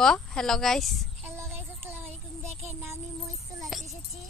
Hello guys. Hello guys, আসসালামু আলাইকুম। দেখেন আমি মরিচ তোলাতে এসেছি,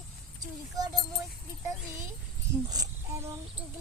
চুরি করে মরিচ নিতেছি এবং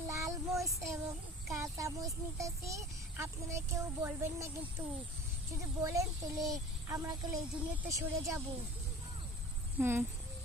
লাল মরিচ এবং কাঁচা মরিচ নিতেছি। আপনারা কেউ বলবেন না, কিন্তু যদি বলেন তাহলে আমরা তাহলে এই দুনিয়াতে সরে যাব,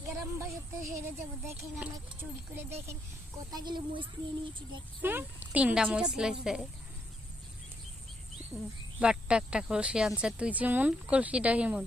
গ্রাম বাসাতে সরে যাব। দেখেন আমরা চুরি করে দেখেন কতগুলো মরিচ নিয়ে নিয়েছি। দেখছেন 3টা মরিচ লইছে, বাট্টা একটা কলসি আনছে। তুই যেমন কলসিটা হিমন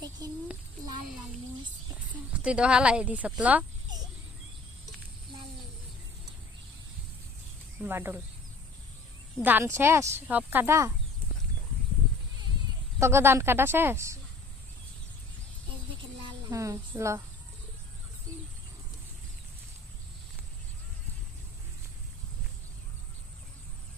দেখেন লাল লাল মরিচ দেখছেন, তুই তো হালাই দিছ ল লাল লাল। বাডল ধান শেষ, সব কাটা তোকে ধান কাটা শেষ। এই দেখেন লাল লাল। ল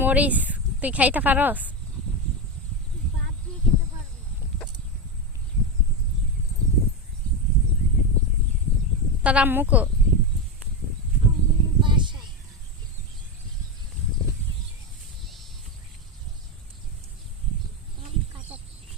মরিচ তুই খাইতে পারস? ভাত দিয়ে খেতে পারবো। তোর আম্মুকো